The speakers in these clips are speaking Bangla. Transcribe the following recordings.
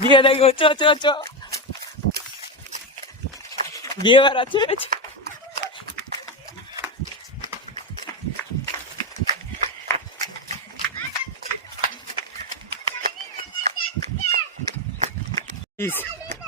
বিয়ে দেখো, চো চো চো, বিয়ে বেড়াচ্ছে।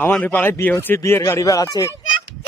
আমাদের পাড়ায় বিয়ে হচ্ছে, বিয়ের গাড়ি বেড়াচ্ছে,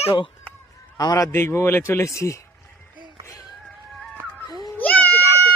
তো আমরা দেখবো বলে চলেছি।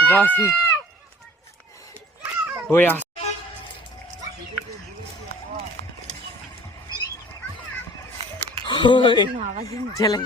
বাসে ওই ছেলে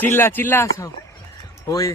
চিল্লা চিল্লা আসো ওই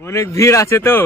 অনেক ভিড় আছে তো।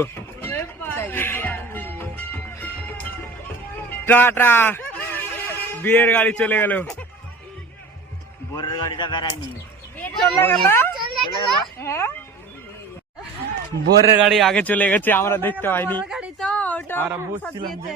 টাটা, বিয়ের গাড়ি চলে গেল। বরের গাড়িটা বেড়ায়নি, বরের গাড়ি আগে চলে গেছে, আমরা দেখতে পাইনি, আমরা বসছিলাম যে।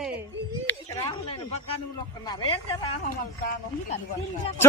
চ